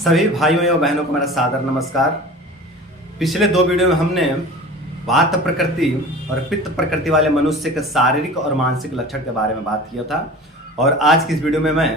सभी भाइयों एवं बहनों को मेरा सादर नमस्कार। पिछले दो वीडियो में हमने वात प्रकृति और पित्त प्रकृति वाले मनुष्य के शारीरिक और मानसिक लक्षण के बारे में बात किया था और आज की इस वीडियो में मैं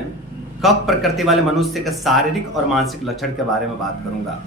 कफ प्रकृति वाले मनुष्य के शारीरिक और मानसिक लक्षण के बारे में बात करूंगा।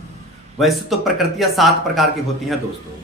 वैसे तो प्रकृतियां 7 प्रकार की होती हैं दोस्तों।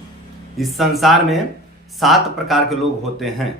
इस संसार में 7 प्रकार के लोग होते हैं,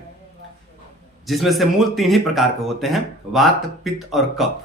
जिसमें से मूल 3 ही प्रकार के होते हैं, वात, पित्त और कफ।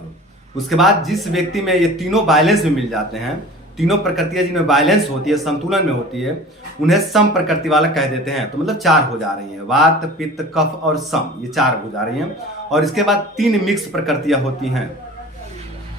उसके बाद जिस व्यक्ति में ये तीनों बैलेंस में मिल जाते हैं, तीनों प्रकृतियां जिनमें बैलेंस होती है, संतुलन में होती है, उन्हें सम प्रकृति वाला कह देते हैं। तो मतलब 4 हो जा रही हैं, वात, पित्त, कफ और सम, ये 4 हो जा रही हैं। और इसके बाद 3 मिक्स प्रकृतियां होती हैं।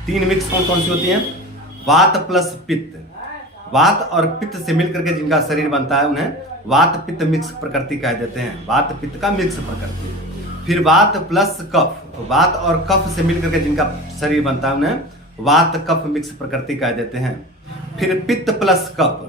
3 मिक्स कौन कौन सी होती हैं? वात प्लस पित्त। वात और पित्त से मिलकर के जिनका शरीर बनता है उन्हें वात पित्त मिक्स प्रकृति कह देते हैं, वात पित्त का मिक्स प्रकृति। फिर वात प्लस कफ, तो वात और कफ से मिलकर के जिनका शरीर बनता है उन्हें वात कफ मिक्स प्रकृति कह देते हैं। फिर पित्त प्लस कफ,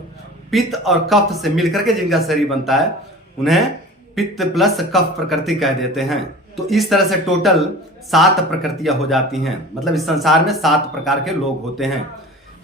पित्त और कफ से मिलकर के जिनका शरीर बनता है उन्हें पित्त प्लस कफ प्रकृति कह देते हैं। तो इस तरह से टोटल 7 प्रकृतियां हो जाती हैं। मतलब इस संसार में 7 प्रकार के लोग होते हैं,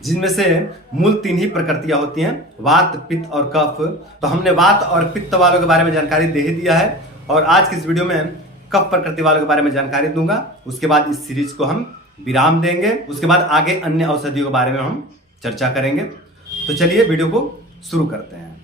जिनमें से मूल 3 ही प्रकृतियां होती हैं, वात, पित्त और कफ। तो हमने वात और पित्त वालों के बारे में जानकारी दे ही दिया है और आज की इस वीडियो में कफ प्रकृति वालों के बारे में जानकारी दूंगा। उसके बाद इस सीरीज को हम विराम देंगे, उसके बाद आगे अन्य औषधियों के बारे में हम चर्चा करेंगे। तो चलिए वीडियो को शुरू करते हैं।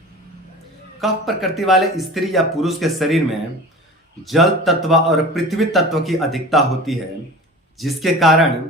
कफ प्रकृति वाले स्त्री या पुरुष के शरीर में जल तत्व और पृथ्वी तत्व की अधिकता होती है, जिसके कारण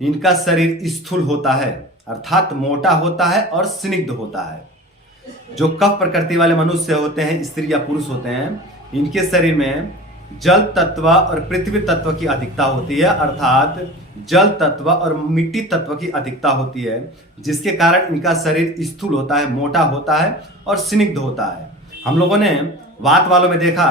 इनका शरीर स्थूल होता है, अर्थात मोटा होता है और स्निग्ध होता है। जो कफ प्रकृति वाले मनुष्य होते हैं, स्त्री या पुरुष होते हैं, इनके शरीर में जल तत्व और पृथ्वी तत्व की अधिकता होती है, अर्थात जल तत्व और मिट्टी तत्व की अधिकता होती है, जिसके कारण इनका शरीर स्थूल होता है, मोटा होता है और स्निग्ध होता है। हम लोगों ने वात वालों में देखा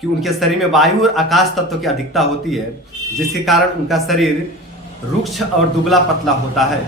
कि उनके शरीर में वायु और आकाश तत्व की अधिकता होती है, जिसके कारण उनका शरीर रुक्ष और दुबला पतला होता है।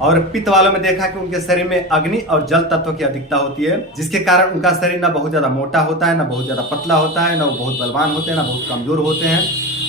और पित्त वालों में देखा कि उनके शरीर में अग्नि और जल तत्व की अधिकता होती है, जिसके कारण उनका शरीर ना बहुत ज्यादा मोटा होता है, ना बहुत ज्यादा पतला होता है, ना वो बहुत बलवान होते हैं, ना बहुत कमजोर होते हैं।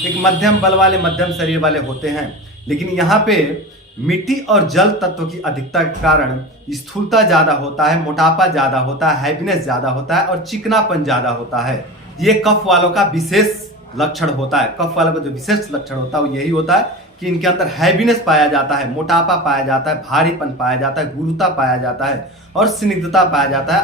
एक मध्यम बल वाले, मध्यम शरीर वाले होते हैं। लेकिन यहाँ पे मिट्टी और जल तत्व की अधिकता के कारण स्थूलता ज्यादा होता है, मोटापा ज्यादा होता है, हैवीनेस ज्यादा होता है और चिकनापन ज्यादा होता है। ये कफ वालों का विशेष लक्षण होता है। कफ वालों का जो विशेष लक्षण होता है वो यही होता है कि इनके अंदर हैवीनेस पाया जाता है, मोटापा पाया जाता है, भारीपन पाया जाता है, गुरुता पाया जाता है और स्निग्धता पाया जाता है,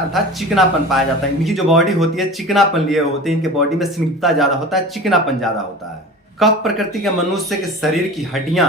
अर्थात चिकनापन पाया जाता है। इनकी जो बॉडी होती है चिकनापन लिए होते हैं, इनके बॉडी में स्निग्धता ज्यादा होता है, चिकनापन ज्यादा होता है। कफ प्रकृति के मनुष्य के शरीर की हड्डियां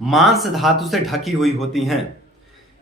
मांस धातु से ढकी हुई होती हैं।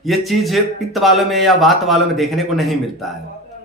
ये चीज पित्त वालों में या वात वालों में देखने को नहीं मिलता है।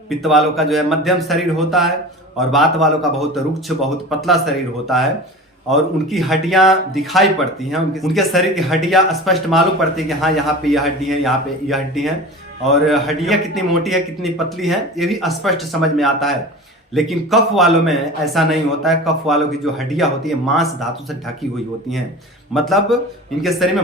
पित्त वालों का जो है मध्यम शरीर होता है और वात वालों का बहुत रुक्ष, बहुत पतला शरीर होता है और उनकी हड्डियां दिखाई पड़ती हैं। उनके शरीर की हड्डियां स्पष्ट मालूम पड़ती है कि हाँ यहाँ पे यह हड्डी है, यहाँ पे यह हड्डी है, और हड्डियां कितनी मोटी है, कितनी पतली है, ये भी स्पष्ट समझ में आता है। लेकिन कफ वालों में ऐसा नहीं होता है। कफ वालों की जो हड्डियां होती है मांस धातु से ढकी हुई होती हैं। मतलब इनके शरीर में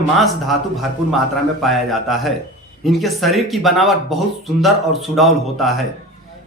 मांस धातु भरपूर मात्रा में पाया जाता है। इनके शरीर की बनावट बहुत सुंदर और सुडौल होता है।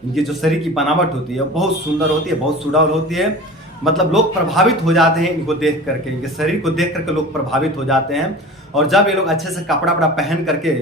इनकी जो शरीर की बनावट होती है बहुत सुंदर होती है, बहुत सुडौल होती है। मतलब लोग प्रभावित हो जाते हैं इनको देख करके, इनके शरीर को देख करके लोग प्रभावित हो जाते हैं। और जब ये लोग अच्छे से कपड़ा वपड़ा पहन करके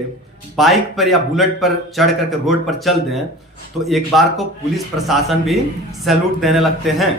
बाइक पर या बुलेट पर चढ़ करके रोड पर चल दें तो एक बार को पुलिस प्रशासन भी सैल्यूट देने लगते हैं।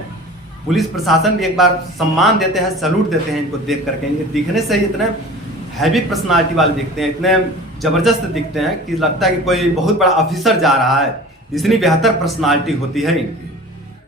पुलिस प्रशासन भी एक बार सम्मान देते हैं, सैल्यूट देते हैं इनको देख करके। इनके दिखने से ही इतने हैवी पर्सनालिटी वाले दिखते हैं, इतने जबरदस्त दिखते हैं कि लगता है कि कोई बहुत बड़ा ऑफिसर जा रहा है। इतनी बेहतर पर्सनालिटी होती है इनकी।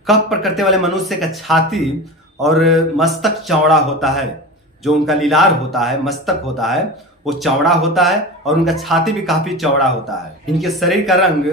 कफ प्रकृति वाले मनुष्य का छाती और मस्तक चौड़ा होता है। जो उनका लीलार होता है, मस्तक होता है, वो चौड़ा होता है और उनका छाती भी काफी चौड़ा होता है। इनके शरीर का रंग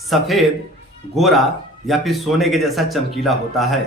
सफेद, गोरा या फिर सोने के जैसा चमकीला होता है।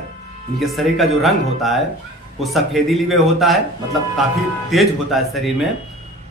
इनके शरीर का जो रंग होता है वो सफेदी लिए होता है, मतलब काफी तेज होता है शरीर में,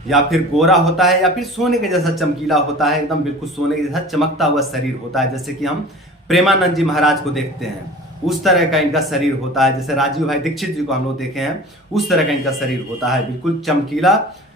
या फिर गोरा होता है या फिर सोने के जैसा चमकीला होता है, एकदम बिल्कुल सोने के जैसा चमकता हुआ शरीर होता है। जैसे कि हम प्रेमानंद जी महाराज को देखते हैं उस तरह का इनका शरीर होता है। जैसे राजीव भाई दीक्षित जी को हम लोग देखे हैं उस तरह का इनका शरीर होता है, बिल्कुल चमकीला,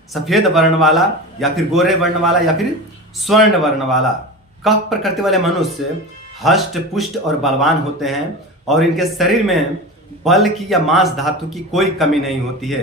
सफेद वर्ण वाला या फिर गोरे वर्ण वाला या फिर स्वर्ण वर्ण वाला। कफ प्रकृति वाले मनुष्य हष्ट पुष्ट और बलवान होते हैं और इनके शरीर में बल की या मांस धातु की कोई कमी नहीं होती है।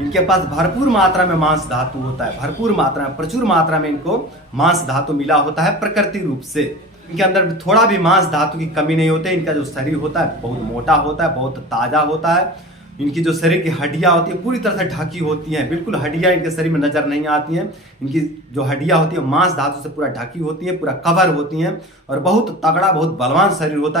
इनके पास भरपूर मात्रा में मांस धातु होता है, भरपूर मात्रा में, प्रचुर मात्रा में इनको मांस धातु मिला होता है प्रकृति रूप से। इनके अंदर थोड़ा भी मांस धातु की कमी नहीं होती है। इनका जो शरीर होता है बहुत मोटा होता है, बहुत ताजा होता है। इनकी जो शरीर की हड्डियां होती है पूरी तरह से ढकी होती हैं, बिल्कुल हड्डियां इनके शरीर में नजर नहीं आती हैं। इनकी जो हड्डियां होती है मांस धातु से पूरा ढकी होती है, पूरा कवर होती हैं और बहुत तगड़ा, बहुत बलवान शरीर होता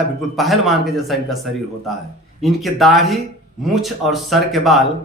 है, बिल्कुल पहलवान के जैसा इनका शरीर होता है। इनकी दाढ़ी, मूछ और सर के बाल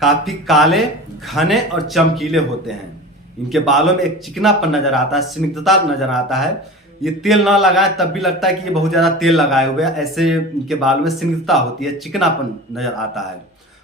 काफी काले, घने और चमकीले होते हैं। इनके बालों में एक चिकनापन नजर आता है, स्निग्धता नजर आता है। ये तेल ना लगाए तब भी लगता है कि ये बहुत ज्यादा तेल लगाए हुए हैं, ऐसे इनके बाल में स्निग्धता होती है, चिकनापन नजर आता है।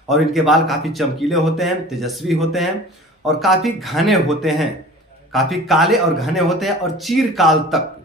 और इनके बाल काफी चमकीले होते हैं, तेजस्वी होते हैं और काफी घने होते हैं, काफी काले और घने होते हैं और चीरकाल तक,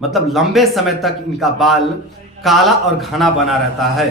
मतलब लंबे समय तक इनका बाल काला और घना बना रहता है।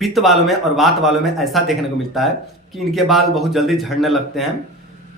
पित्त वालों में और वात वालों में ऐसा देखने को मिलता है कि इनके बाल बहुत जल्दी झड़ने लगते हैं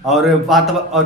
और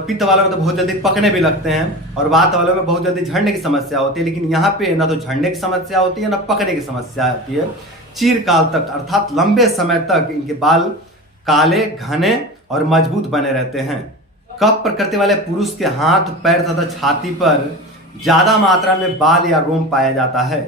पित्त वालों में तो बहुत जल्दी पकने भी लगते हैं और वात वालों में बहुत जल्दी झड़ने की समस्या होती है। लेकिन यहाँ पे ना तो झड़ने की समस्या होती है ना पकने की समस्या होती है। चीरकाल तक अर्थात लंबे समय तक इनके बाल काले, घने और मजबूत बने रहते हैं। कफ प्रकृति वाले पुरुष के हाथ, पैर तथा छाती पर ज्यादा मात्रा में बाल या रोम पाया जाता है।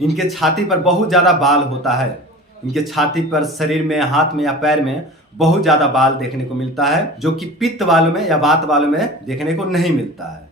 इनके छाती पर बहुत ज्यादा बाल होता है। इनके छाती पर, शरीर में, हाथ में या पैर में बहुत ज्यादा बाल देखने को मिलता है, जो कि पित्त वालों में या वात वालों में देखने को नहीं मिलता है।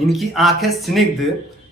इनकी आंखें स्निग्ध,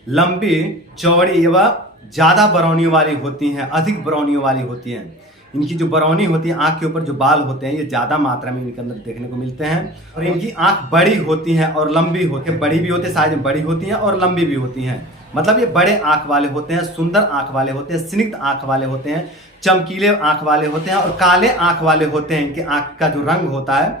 लंबी, चौड़ी एवं ज्यादा बरौनियों वाली होती हैं, अधिक बरौनियों वाली होती हैं। इनकी जो बरौनी होती है, आंख के ऊपर जो बाल होते हैं, ये ज्यादा मात्रा में इनके अंदर देखने को मिलते हैं। और इनकी आंख बड़ी होती है और लंबी होती है, बड़ी भी होती है, साइज में बड़ी होती है और लंबी भी होती हैं। मतलब ये बड़े आंख वाले होते हैं, सुंदर आंख वाले होते हैं, स्निग्ध आंख वाले होते हैं, चमकीले आंख वाले होते हैं और काले आंख वाले होते हैं। इनके आंख का जो रंग होता है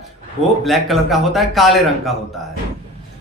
वो ब्लैक कलर का होता है, काले रंग का होता है।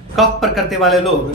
कफ प्रकृति वाले लोग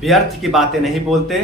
व्यर्थ की बातें नहीं बोलते।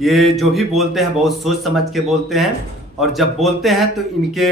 ये जो भी बोलते हैं बहुत सोच समझ के बोलते हैं और जब बोलते हैं तो इनके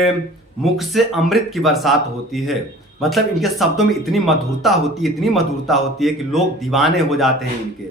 मुख से अमृत की बरसात होती है। मतलब इनके शब्दों में इतनी मधुरता होती है, इतनी मधुरता होती है कि लोग दीवाने हो जाते हैं इनके।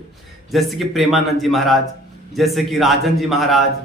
जैसे कि प्रेमानंद जी महाराज, जैसे कि राजन जी महाराज,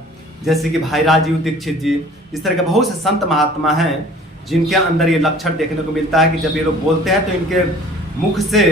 जैसे कि भाई राजीव दीक्षित जी, इस तरह के बहुत से संत महात्मा हैं जिनके अंदर ये लक्षण देखने को मिलता है कि जब ये लोग बोलते हैं तो इनके मुख से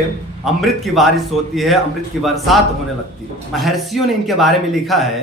अमृत की बारिश होती है, अमृत की बरसात होने लगती है। महर्षियों ने इनके बारे में लिखा है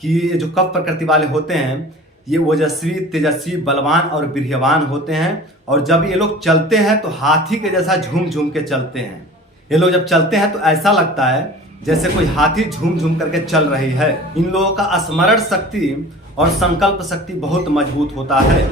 कि ये जो कफ प्रकृति वाले होते हैं ये ओजस्वी, तेजस्वी, बलवान और वीर्यवान होते हैं। और जब ये लोग चलते हैं तो हाथी के जैसा झूम झूम के चलते हैं। ये लोग जब चलते हैं तो ऐसा लगता है जैसे कोई हाथी झूम झूम करके चल रही है। इन लोगों का स्मरण शक्ति और संकल्प शक्ति बहुत मजबूत होता है।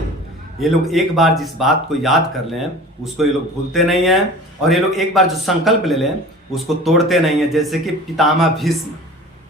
ये लोग एक बार जिस बात को याद कर लें उसको ये लोग भूलते नहीं हैं और ये लोग एक बार जो संकल्प ले लें उसको तोड़ते नहीं हैं। जैसे कि पितामह भीष्म,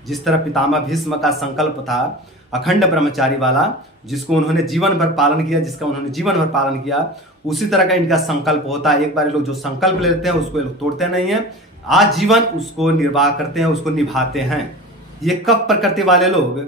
जिस तरह पितामह भीष्म का संकल्प था अखंड ब्रह्मचारी वाला, जिसको उन्होंने जीवन भर पालन किया, जिसका उन्होंने जीवन भर पालन किया, उसी तरह का इनका संकल्प होता है। एक बार ये लोग जो संकल्प लेते हैं उसको ये लोग तोड़ते नहीं हैं, आजीवन उसको निर्वाह करते हैं, उसको निभाते हैं। ये कफ प्रकृति वाले लोग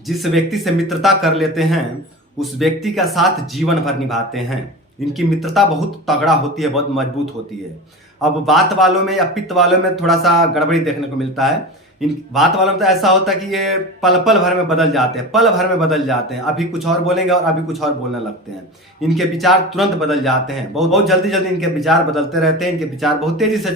जिस व्यक्ति से मित्रता कर लेते हैं उस व्यक्ति का साथ जीवन भर निभाते हैं। इनकी मित्रता बहुत तगड़ा होती है, बहुत मजबूत होती है। अब वात वालों में या पित्त वालों में थोड़ा सा गड़बड़ी देखने को मिलता है। इन वात वालों में तो ऐसा होता है कि ये पल पल भर में बदल जाते हैं, पल भर में बदल जाते हैं। अभी कुछ और बोलेंगे और अभी कुछ और बोलने लगते हैं। इनके विचार तुरंत बदल जाते हैं, बहुत जल्दी जल्दी इनके विचार बदलते रहते हैं। इनके विचार बहुत तेजी से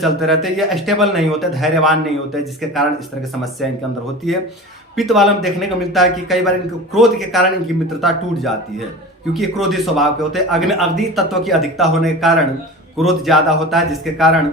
चलते रहते हैं। ये स्टेबल नहीं होते, धैर्यवान नहीं होते, जिसके कारण इस तरह की समस्या इनके अंदर होती है। पित्त वालों में देखने को मिलता है कि कई बार इनको क्रोध के कारण इनकी मित्रता टूट जाती है, क्योंकि ये क्रोधी स्वभाव के होते हैं। अग्नि अग्नि तत्व की अधिकता होने के कारण क्रोध ज्यादा होता है, जिसके कारण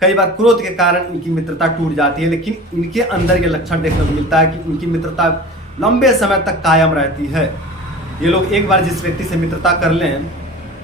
कई बार क्रोध के कारण इनकी मित्रता टूट जाती है। लेकिन इनके अंदर ये लक्षण देखने को मिलता है कि इनकी मित्रता लंबे समय तक कायम रहती है। ये लोग एक बार जिस व्यक्ति से मित्रता कर लें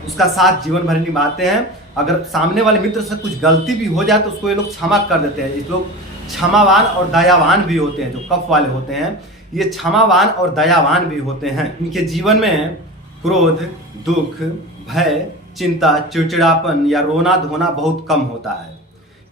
उसका साथ जीवन भर निभाते हैं। अगर सामने वाले मित्र से कुछ गलती भी हो जाए तो उसको ये लोग क्षमा कर देते हैं। ये लोग क्षमावान और दयावान भी होते हैं। जो कफ वाले होते हैं ये क्षमावान और दयावान भी होते हैं। इनके जीवन में क्रोध, दुख, भय, चिंता, चिड़चिड़ापन या रोना धोना बहुत कम होता है।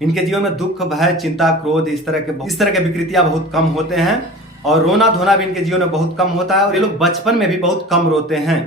इनके जीवन में दुख, भय, चिंता, क्रोध इस तरह के विकृतियां बहुत कम होते हैं और रोना धोना भी इनके जीवन में बहुत कम होता है। और ये लोग बचपन में भी बहुत कम रोते हैं।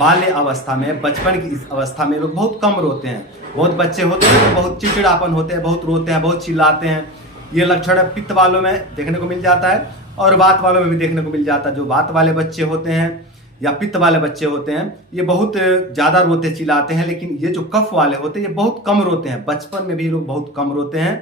बाल्य अवस्था में, बचपन की इस अवस्था में लोग बहुत कम रोते हैं। बहुत बच्चे होते हैं तो बहुत चिड़चिड़ापन होते हैं, बहुत रोते हैं, बहुत चिल्लाते हैं। ये लक्षण पित्त वालों में देखने को मिल जाता है और वात वालों में भी देखने को मिल जाता है। जो वात वाले बच्चे होते हैं या पित्त वाले बच्चे होते हैं ये बहुत ज़्यादा रोते चिल्लाते हैं, लेकिन ये जो कफ वाले होते हैं ये बहुत कम रोते हैं। बचपन में भी ये लोग बहुत कम रोते हैं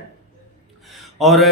और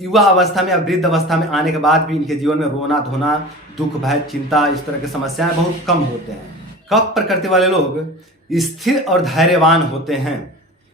युवा अवस्था में या वृद्ध अवस्था में आने के बाद भी इनके जीवन में रोना धोना, दुख भय चिंता इस तरह की समस्याएं बहुत कम होते हैं। कफ प्रकृति वाले लोग स्थिर और धैर्यवान होते हैं।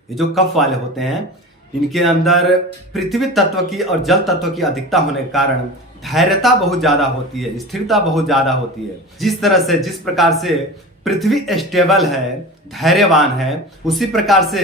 ये जो कफ वाले होते हैं इनके अंदर पृथ्वी तत्व की और जल तत्व की अधिकता होने के कारण धैर्यता बहुत ज्यादा होती है, स्थिरता बहुत ज्यादा होती है। जिस प्रकार से पृथ्वी स्टेबल है, धैर्यवान है, उसी प्रकार से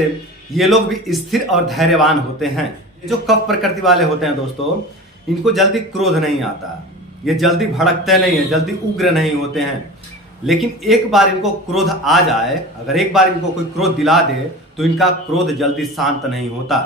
ये लोग भी स्थिर और धैर्यवान होते हैं। ये जो कफ प्रकृति वाले होते हैं दोस्तों, इनको जल्दी क्रोध नहीं आता, ये जल्दी भड़कते नहीं है, जल्दी उग्र नहीं होते हैं। लेकिन एक बार इनको क्रोध आ जाए, अगर एक बार इनको कोई क्रोध दिला दे तो इनका क्रोध जल्दी शांत नहीं होता,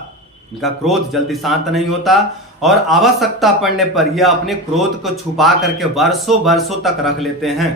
इनका क्रोध जल्दी शांत नहीं होता और आवश्यकता पड़ने पर यह अपने क्रोध को छुपा करके वर्षों वर्षों तक रख लेते हैं।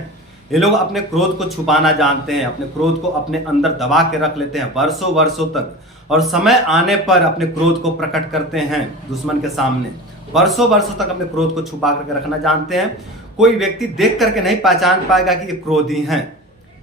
ये लोग अपने क्रोध को छुपाना जानते हैं, अपने क्रोध को अपने अंदर दबा के रख लेते हैं वर्षों वर्षों तक, और समय आने पर अपने क्रोध को प्रकट करते हैं दुश्मन के सामने। वर्षों वर्षों तक अपने क्रोध को छुपा करके रखना जानते हैं। कोई व्यक्ति देख करके नहीं पहचान पाएगा कि ये क्रोधी हैं,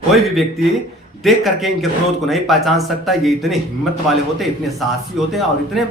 कोई भी व्यक्ति देख करके इनके क्रोध को नहीं पहचान सकता। ये इतने हिम्मत वाले होते हैं, इतने साहसी होते हैं और इतने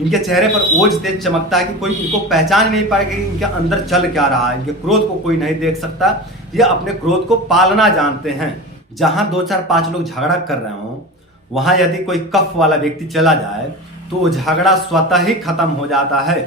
इनके चेहरे पर ओज तेज चमकता है कि कोई इनको पहचान नहीं पाएगा कि इनके अंदर चल क्या रहा है। इनके क्रोध को कोई नहीं देख सकता, ये अपने क्रोध को पालना जानते हैं। जहां 2 4 5 लोग झगड़ा कर रहे हो, वहां यदि कोई कफ वाला व्यक्ति चला जाए तो वो झगड़ा स्वतः ही खत्म हो जाता है,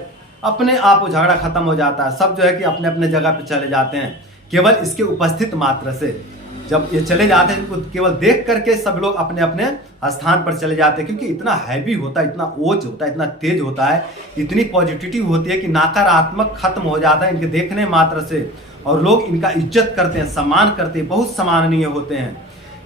अपने आप वो झगड़ा खत्म हो जाता है। सब जो है कि अपने अपने जगह पे चले जाते हैं केवल इसके उपस्थित मात्र से। जब ये चले जाते हैं केवल देख करके सब लोग अपने अपने स्थान पर चले जाते हैं, क्योंकि इतना हैवी होता है, इतना ओज होता है, इतना तेज होता है, इतनी पॉजिटिविटी होती है कि नकारात्मक खत्म हो जाता है इनके देखने मात्र से। और लोग इनका इज्जत करते हैं, सम्मान करते हैं, बहुत सम्माननीय होते हैं।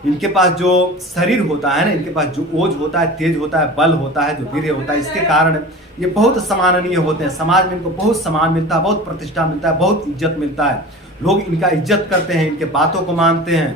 इनके पास जो शरीर होता है ना, इनके पास जो ओज होता है, तेज होता है, बल होता है, जो वीर्य होता है, इसके कारण ये बहुत सम्माननीय होते हैं। समाज में इनको बहुत सम्मान मिलता है, बहुत प्रतिष्ठा मिलता है, बहुत इज्जत मिलता है। लोग इनका इज्जत करते हैं, इनके बातों को मानते हैं,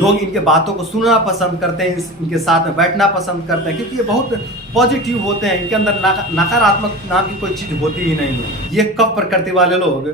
लोग इनके बातों को सुनना पसंद करते हैं, इनके साथ में बैठना पसंद करते हैं, क्योंकि ये बहुत पॉजिटिव होते हैं। इनके अंदर नकारात्मक नाम की कोई चीज होती ही नहीं है। ये कफ प्रकृति वाले लोग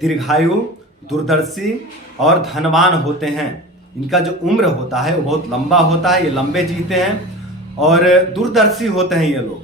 दीर्घायु, दूरदर्शी और धनवान होते हैं। इनका जो उम्र होता है वो बहुत लंबा होता है, ये लंबे जीते हैं और दूरदर्शी होते हैं। ये लोग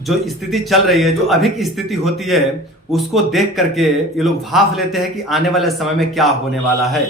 जो स्थिति चल रही है, जो अभी की स्थिति होती है, उसको देख करके ये लोग भाफ लेते हैं कि आने वाले समय में क्या होने वाला है।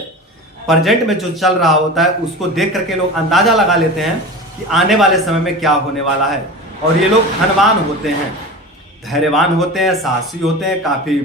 प्रेजेंट में जो चल रहा होता है उसको देख करके लोग अंदाजा लगा लेते हैं कि आने वाले समय में क्या होने वाला है। और ये लोग धनवान होते हैं, धैर्यवान होते हैं, साहसी होते हैं, काफी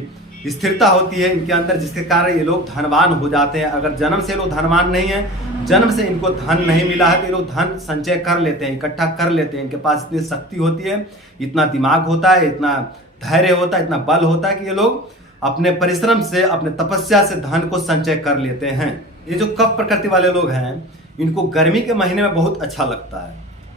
स्थिरता होती है इनके अंदर, जिसके कारण ये लोग धनवान हो जाते हैं। अगर जन्म से लोग धनवान नहीं है, जन्म से इनको धन नहीं मिला है, तो ये लोग धन संचय कर लेते हैं, इकट्ठा कर लेते हैं। इनके पास इतनी शक्ति होती है, इतना दिमाग होता है, इतना धैर्य होता है, इतना बल होता है कि ये लोग अपने परिश्रम से, अपने तपस्या से धन को संचय कर लेते हैं। ये जो कफ प्रकृति वाले लोग हैं, इनको गर्मी के महीने में बहुत अच्छा लगता है,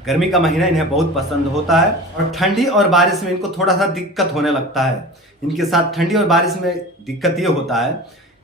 गर्मी का महीना इन्हें बहुत पसंद होता है। और ठंडी और बारिश में इनको थोड़ा सा दिक्कत होने लगता है। इनके साथ ठंडी और बारिश में दिक्कत ये होता है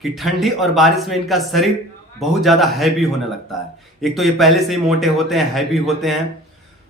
कि ठंडी और बारिश में इनका शरीर बहुत ज़्यादा हैवी होने लगता है। एक तो ये पहले से ही मोटे होते हैं, हैवी होते हैं,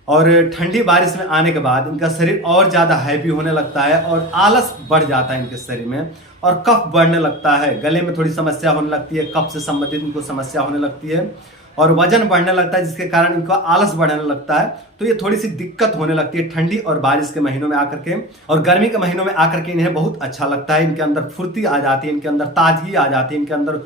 और ठंडी बारिश में आने के बाद इनका शरीर और ज़्यादा हैवी होने लगता है और आलस बढ़ जाता है इनके शरीर में और कफ बढ़ने लगता है। गले में थोड़ी समस्या होने लगती है, कफ से संबंधित इनको समस्या होने लगती है और वजन बढ़ने लगता है, जिसके कारण इनको आलस बढ़ने लगता है। तो ये थोड़ी सी दिक्कत होने लगती है ठंडी और बारिश के महीनों में आकर के। और गर्मी के महीनों में आकर के इन्हें बहुत अच्छा लगता है, इनके अंदर फुर्ती आ जाती है, इनके अंदर ताजगी आ जाती है, इनके अंदर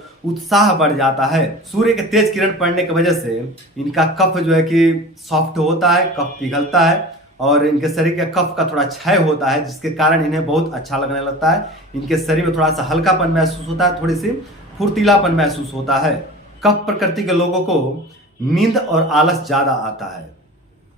उत्साह बढ़ जाता है। सूर्य के तेज किरण पड़ने की वजह से इनका कफ जो है कि सॉफ्ट होता है, कफ पिघलता है और इनके शरीर के कफ का थोड़ा क्षय होता है, जिसके कारण इन्हें बहुत अच्छा लगने लगता है। इनके शरीर में थोड़ा सा हल्कापन महसूस होता है, थोड़ी सी फुर्तीलापन महसूस होता है। कफ प्रकृति के लोगों को नींद और आलस ज्यादा आता है,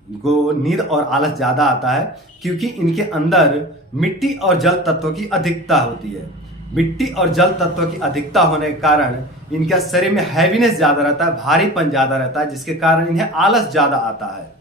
इनको नींद और आलस ज्यादा आता है क्योंकि इनके अंदर मिट्टी और जल तत्व की अधिकता होती है। मिट्टी और जल तत्व की अधिकता होने के कारण इनके शरीर में हैवीनेस ज्यादा रहता है, भारीपन ज्यादा रहता है, जिसके कारण इन्हें आलस ज्यादा आता है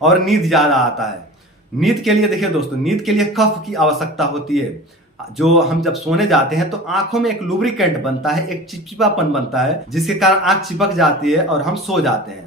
और नींद ज्यादा आता है। नींद के लिए देखिए दोस्तों, नींद के लिए कफ की आवश्यकता होती है। जो हम जब सोने जाते हैं तो आंखों में एक लुब्रिकेंट बनता है, एक चिपचिपापन बनता है, जिसके कारण आंख चिपक जाती है और हम सो जाते हैं।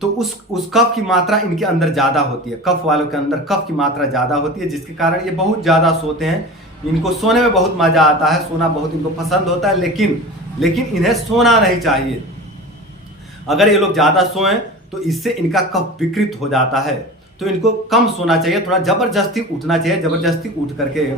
तो उस कफ की मात्रा इनके अंदर ज्यादा होती है, कफ वालों के अंदर कफ की मात्रा ज्यादा होती है, जिसके कारण ये बहुत ज्यादा सोते हैं। इनको सोने में बहुत मजा आता है, सोना बहुत इनको पसंद होता है, लेकिन लेकिन इन्हें सोना नहीं चाहिए। अगर ये लोग ज़्यादा सोएं तो इससे इनका कफ विकृत हो जाता है, तो इनको कम सोना चाहिए, थोड़ा ज़बरदस्ती उठना चाहिए, ज़बरदस्ती उठ करके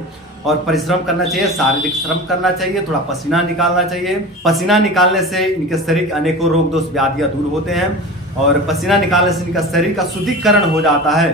और परिश्रम करना चाहिए, शारीरिक श्रम करना चाहिए, थोड़ा पसीना निकालना चाहिए। पसीना निकालने से इनके शरीर के अनेकों रोग दोष व्याधियाँ दूर होते हैं और पसीना निकालने से इनका शरीर का शुद्धिकरण हो जाता है।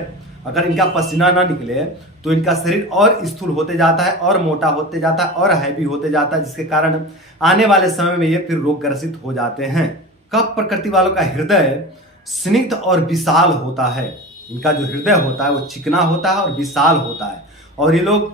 अगर इनका पसीना ना निकले तो इनका शरीर और स्थूल होते जाता है और मोटा होते जाता है और हैवी होते जाता है, जिसके कारण आने वाले समय में ये फिर रोग ग्रसित हो जाते हैं। कफ प्रकृति वालों का हृदय स्निग्ध और विशाल होता है। इनका जो हृदय होता है वो चिकना होता है और विशाल होता है, और ये लोग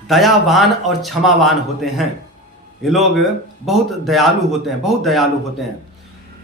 दयावान और क्षमावान होते हैं। ये लोग बहुत दयालु होते हैं, बहुत दयालु होते हैं।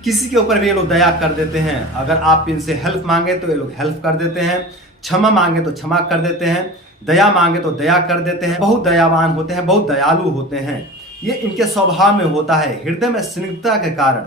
किसी के ऊपर भी ये लोग दया कर देते हैं। अगर आप इनसे हेल्प मांगे तो ये लोग हेल्प कर देते हैं, क्षमा मांगे तो क्षमा कर देते हैं, दया मांगे तो दया कर देते हैं। बहुत दयावान होते हैं, बहुत दयालु होते हैं। ये इनके स्वभाव में होता है। हृदय में स्निग्धता के कारण,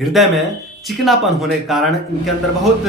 हृदय में चिकनापन होने के कारण इनके अंदर बहुत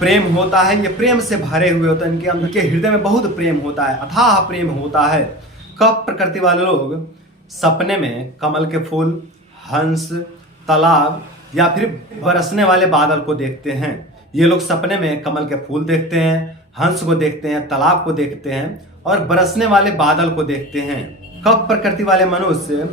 प्रेम होता है। ये प्रेम से भरे हुए होते हैं। इनके अंदर के हृदय में बहुत प्रेम होता है, अथाह प्रेम होता है। कफ प्रकृति वाले लोग सपने में कमल के फूल, हंस, तालाब या फिर बरसने वाले बादल को देखते हैं। ये लोग सपने में कमल के फूल देखते हैं, हंस को देखते हैं, तालाब को देखते हैं और बरसने वाले बादल को देखते हैं। कफ प्रकृति वाले मनुष्य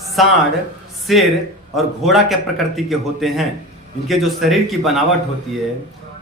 सांड, शेर और घोड़ा के प्रकृति के होते हैं। इनके जो शरीर की बनावट होती है,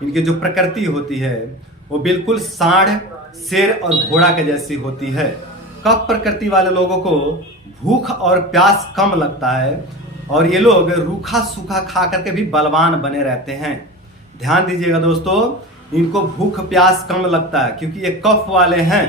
इनकी जो प्रकृति होती है वो बिल्कुल सांड, शेर और घोड़ा के जैसी होती है। कफ प्रकृति वाले लोगों को भूख और प्यास कम लगता है और ये लोग रूखा सूखा खा करके भी बलवान बने रहते हैं। ध्यान दीजिएगा दोस्तों, इनको भूख प्यास कम लगता है क्योंकि ये कफ वाले हैं।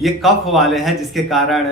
ये कफ वाले हैं जिसके कारण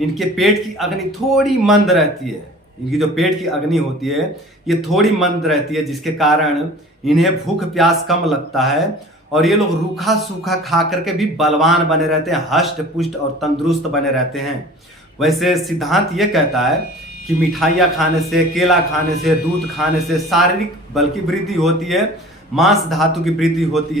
इनके पेट की अग्नि थोड़ी मंद रहती है। इनकी जो पेट की अग्नि होती है ये थोड़ी मंद रहती है, जिसके कारण इन्हें भूख प्यास कम लगता है और ये लोग रूखा सूखा खा करके भी बलवान बने रहते हैं, हष्ट पुष्ट और तंदुरुस्त बने रहते हैं। वैसे सिद्धांत ये कहता है कि मिठाइयाँ खाने से, केला खाने से, दूध खाने से शारीरिक बल की वृद्धि होती है, मांस धातु की वृद्धि होती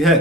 है।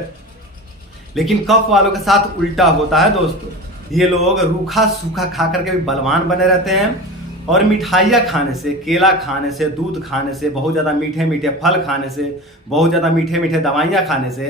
लेकिन कफ वालों के साथ उल्टा होता है दोस्तों। ये लोग रूखा सूखा खा करके भी बलवान बने रहते हैं और मिठाइयाँ खाने से, केला खाने से, दूध खाने से, बहुत ज़्यादा मीठे मीठे फल खाने से, बहुत ज़्यादा मीठे मीठे दवाइयाँ खाने से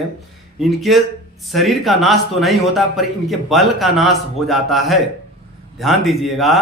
इनके शरीर का नाश तो नहीं होता पर इनके बल का नाश हो जाता है। ध्यान दीजिएगा,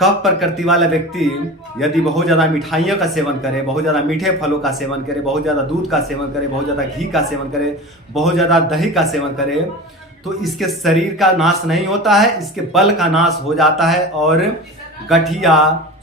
कफ प्रकृति वाला व्यक्ति यदि बहुत ज़्यादा मिठाइयों का सेवन करे, बहुत ज़्यादा मीठे फलों का सेवन करे, बहुत ज़्यादा दूध का सेवन करे, बहुत ज़्यादा घी का सेवन करे, बहुत ज़्यादा दही का सेवन करे, तो इसके शरीर का नाश नहीं होता है, इसके बल का नाश हो जाता है और गठिया,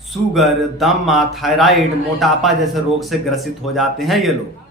शुगर, दमा, थायराइड, मोटापा जैसे रोग से ग्रसित हो जाते हैं ये लोग।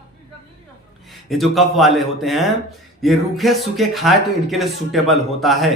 ये जो कफ वाले होते हैं ये रूखे सूखे खाए तो इनके लिए सूटेबल होता है।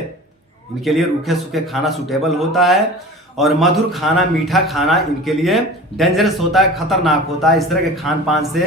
इनके लिए रूखे सूखे खाना सूटेबल होता है और मधुर खाना, मीठा खाना इनके लिए डेंजरस होता है, खतरनाक होता है। इस तरह के खान पान से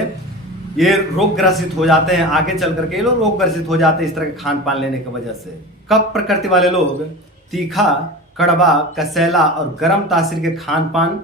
ये रोग ग्रसित हो जाते हैं। आगे चल करके ये लोग रोग ग्रसित हो जाते हैं इस तरह के खान पान लेने की वजह से। कफ प्रकृति वाले लोग तीखा, कड़वा, कसैला और गर्म तासीर के खान पान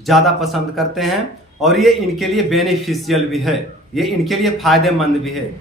ज़्यादा पसंद करते हैं और ये इनके लिए बेनिफिशियल भी है, ये इनके लिए फायदेमंद भी है।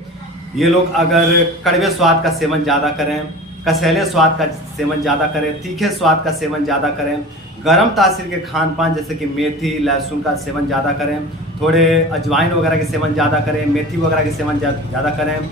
ये लोग अगर कड़वे स्वाद का सेवन ज़्यादा करें, कसैले स्वाद का सेवन ज़्यादा करें, तीखे स्वाद का सेवन ज़्यादा करें, गर्म तासीर के खान पान जैसे कि मेथी, लहसुन का सेवन ज़्यादा करें, थोड़े अजवाइन वगैरह के सेवन ज़्यादा करें, मेथी वगैरह के सेवन ज़्यादा करें,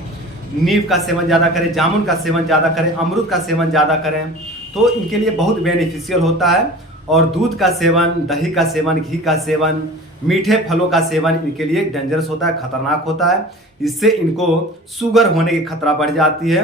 नीम का सेवन ज़्यादा करें, जामुन का सेवन ज़्यादा करें, अमरूद का सेवन ज़्यादा करें, तो इनके लिए बहुत बेनिफिशियल होता है। और दूध का सेवन, दही का सेवन, घी का सेवन, मीठे फलों का सेवन इनके लिए डेंजरस होता है, खतरनाक होता है। इससे इनको शुगर होने की खतरा बढ़ जाती है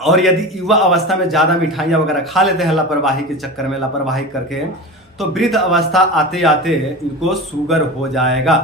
और यदि युवा अवस्था में ज़्यादा मिठाइयाँ वगैरह खा लेते हैं लापरवाही के चक्कर में, लापरवाही करके, तो वृद्ध अवस्था आते आते इनको शुगर हो जाएगा।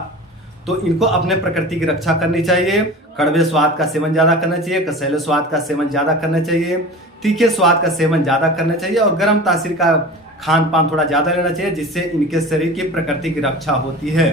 तो इनको अपने प्रकृति की रक्षा करनी चाहिए। कड़वे स्वाद का सेवन ज़्यादा करना चाहिए, कसैले स्वाद का सेवन ज़्यादा करना चाहिए, तीखे स्वाद का सेवन ज़्यादा करना चाहिए और गर्म तासीर का खान पान थोड़ा ज़्यादा लेना चाहिए, जिससे इनके शरीर की प्रकृति की रक्षा होती है।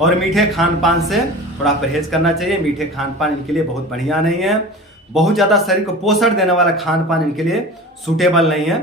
और मीठे खान पान से थोड़ा परहेज करना चाहिए। मीठे खान पान इनके लिए बहुत बढ़िया नहीं है। बहुत ज़्यादा शरीर को पोषण देने वाला खान पान इनके लिए सूटेबल नहीं है।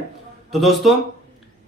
तो दोस्तों,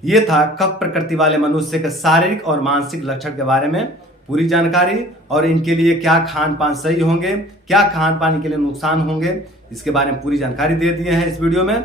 ये था कफ प्रकृति वाले मनुष्य के शारीरिक और मानसिक लक्षण के बारे में पूरी जानकारी, और इनके लिए क्या खान पान सही होंगे, क्या खान पान इनके लिए नुकसान होंगे, इसके बारे में पूरी जानकारी दे दिए हैं इस वीडियो में।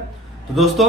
तो दोस्तों,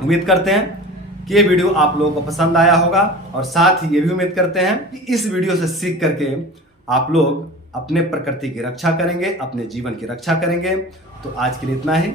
उम्मीद करते हैं कि ये वीडियो आप लोगों को पसंद आया होगा, और साथ ही ये भी उम्मीद करते हैं कि इस वीडियो से सीख करके आप लोग अपने प्रकृति की रक्षा करेंगे, अपने जीवन की रक्षा करेंगे। तो आज के लिए इतना ही।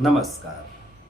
नमस्कार।